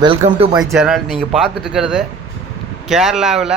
Welcome to my channel. நீங்கள் பார்த்துட்டு இருக்கிறது கேரளாவில்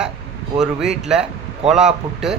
ஒரு வீட்டில் கொலா புட்டு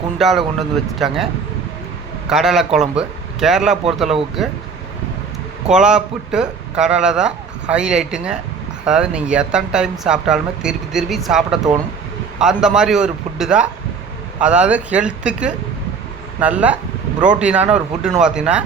குண்டால் கொண்டு வந்து வச்சுட்டாங்க. கடலை குழம்பு. கேரளா பொறுத்தளவுக்கு கொலா புட்டு கடலை தான் ஹைலைட்டுங்க. அதாவது நீங்கள் எத்தனை டைம் சாப்பிட்டாலுமே திருப்பி திருப்பி சாப்பிட தோணும். அந்த மாதிரி ஒரு ஃபுட்டு தான். அதாவது ஹெல்த்துக்கு நல்ல ப்ரோட்டீனான ஒரு ஃபுட்டுன்னு பார்த்தீங்கன்னா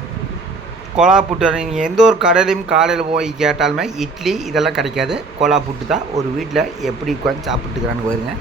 கொலா புட்டு. நீங்கள் எந்த ஒரு கடையிலையும் காலையில் போய் கேட்டாலுமே இட்லி இதெல்லாம் கிடைக்காது. கொலா புட்டு தான் ஒரு வீட்டில் எப்படி உட்காந்து சாப்பிட்டுக்கிறான்னு பாருங்க.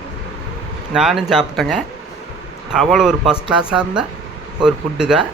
நானும் சாப்பிட்டேங்க. அவ்வளோ ஒரு ஃபஸ்ட் கிளாஸாக இருந்தால் ஒரு ஃபுட்டு தான்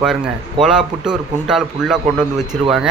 பாருங்கள். கொலா புட்டு ஒரு குண்டால் ஃபுல்லாக கொண்டு வந்து வச்சுருவாங்க.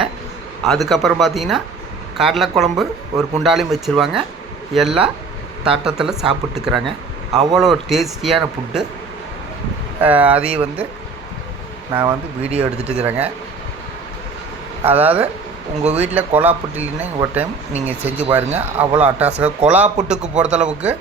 அதுக்கப்புறம் பார்த்திங்கன்னா கடலை குழம்பு ஒரு குண்டாலையும் வச்சுருவாங்க. எல்லாம் தட்டத்தில் சாப்பிட்டுக்கிறாங்க. அவ்வளோ ஒரு டேஸ்டியான ஃபுட்டு. அதையும் நான் வீடியோ எடுத்துகிட்டு இருக்கிறேங்க. அதாவது உங்கள் வீட்டில் கொலா புட்டு இல்லைன்னா ஒரு டைம் நீங்கள் செஞ்சு பாருங்கள். அவ்வளோ அட்டாசமாக கொலா புட்டுக்கு பொறுத்தளவுக்கு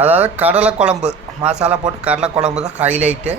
அதாவது கடலை குழம்பு மசாலா போட்டு கடலை குழம்பு தான் ஹைலைட்டு.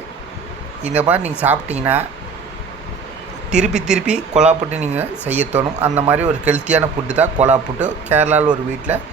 இந்த மாதிரி நீங்கள் சாப்பிட்டீங்கன்னா திருப்பி திருப்பி கொலா புட்டு நீங்கள் செய்ய தோணும். அந்த மாதிரி ஒரு ஹெல்த்தியான ஃபுட்டு தான் கொலா புட்டு. கேரளாவில் ஒரு வீட்டில்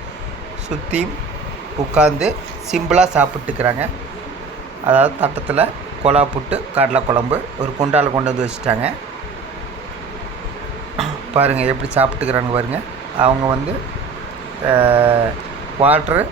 சுற்றியும் உட்காந்து சிம்பிளாக சாப்பிட்டுக்கிறாங்க. அதாவது தட்டத்தில் கொலா புட்டு கடலை குழம்பு ஒரு குண்டால் கொண்டு வந்து வச்சுட்டாங்க. பாருங்கள் எப்படி சாப்பிட்டுக்கிறாங்க பாருங்கள். அவங்க வாட்ரு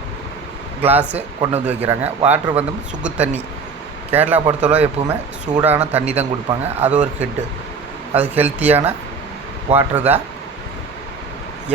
கிளாஸு கொண்டு வந்து வைக்கிறாங்க. வாட்ரு சுக்கு தண்ணி. கேரளா பொறுத்தளவு எப்போவுமே சூடான தண்ணி தான் கொடுப்பாங்க. அது ஒரு அது ஹெல்த்தியான வாட்ரு தான்.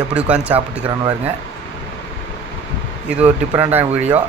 எப்படி உட்காந்து சாப்பிட்டுக்கிறான்னு பாருங்க. இது ஒரு டிஃப்ரெண்ட்டான வீடியோ.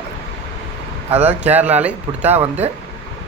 அதாவது கேரளாவில் இப்படி தான்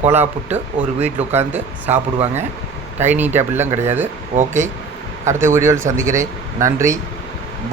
கொலா புட்டு ஒரு வீட்டில் உட்காந்து சாப்பிடுவாங்க. டைனிங் டேபிள்லாம் கிடையாது. ஓகே, அடுத்த வீடியோவில் சந்திக்கிறேன். நன்றி,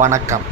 வணக்கம்.